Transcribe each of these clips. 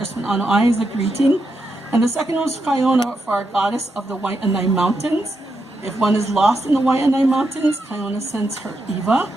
first one, Anoa'i, is a greeting. And the second one is Kaiona for our goddess of the Waianae Mountains. If one is lost in the Waianae Mountains, Kaiona sends her Iwa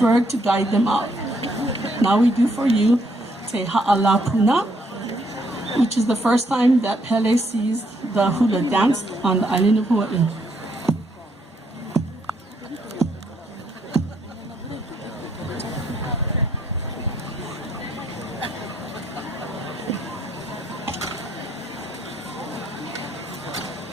bird to guide them out. Now we do for you Te Ha'alapuna, which is the first time that Pele sees the hula danced on the island of Hawaii.